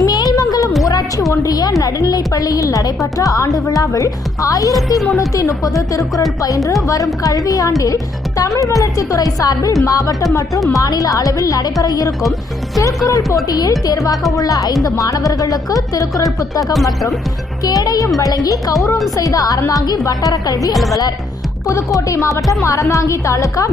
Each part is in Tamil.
மேல்மங்கலம் ஊராட்சி ஒன்றிய நடுநிலைப்பள்ளியில் நடைபெற்ற ஆண்டு விழாவில் 1330 திருக்குறள் பயின்று வரும் கல்வியாண்டில் தமிழ் வளர்ச்சித்துறை சார்பில் மாவட்டம் மற்றும் மாநில அளவில் நடைபெற இருக்கும் திருக்குறள் போட்டியில் தேர்வாக உள்ள 5 மாணவர்களுக்கு திருக்குறள் புத்தகம் மற்றும் கேடயம் வழங்கி கௌரவம் செய்த அறந்தாங்கி வட்டார கல்வி அலுவலர். புதுக்கோட்டை மாவட்டம் அறந்தாங்கி தாலுகா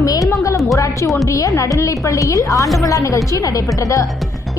மேல்மங்கலம் ஊராட்சி ஒன்றிய நடுநிலைப்பள்ளியில் ஆண்டு விழா நிகழ்ச்சி நடைபெற்றது.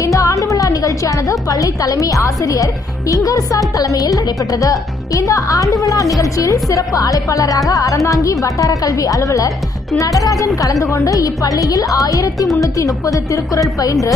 இந்த ஆண்டு விழா நிகழ்ச்சியானது பள்ளி தலைமை ஆசிரியர் இங்கர்சால் தலைமையில் நடைபெற்றது. இந்த ஆண்டு விழா நிகழ்ச்சியில் சிறப்பு அழைப்பாளராக அறந்தாங்கி வட்டார கல்வி அலுவலர் நடராஜன் கலந்து கொண்டு இப்பள்ளியில் 1330 திருக்குறள் பயின்று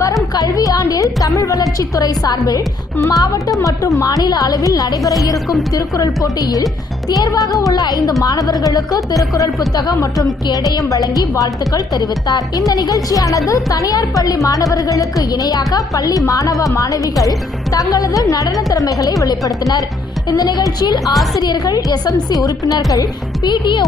வரும் கல்வி ஆண்டில் தமிழ் வளர்ச்சித்துறை சார்பில் மாவட்டம் மற்றும் மாநில அளவில் நடைபெற இருக்கும் திருக்குறள் போட்டியில் தேர்வாக உள்ள 5 மாணவர்களுக்கு திருக்குறள் புத்தகம் மற்றும் கேடயம் வழங்கி வாழ்த்துக்கள் தெரிவித்தார். இந்த நிகழ்ச்சியானது தனியார் பள்ளி மாணவர்களுக்கு இணையாக பள்ளி மாணவ மாணவிகள் தங்களது நடன திறமைகளை வெளிப்படுத்தினர். இந்த நிகழ்ச்சியில் ஆசிரியர்கள், SMC உறுப்பினர்கள், PTA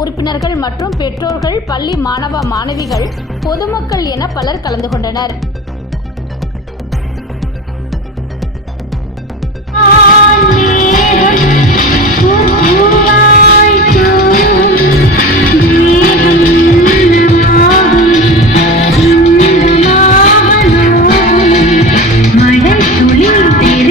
உறுப்பினர்கள் மற்றும் பெற்றோர்கள், பள்ளி மாணவ மாணவிகள், பொதுமக்கள் என பலர் கலந்து கொண்டனர்.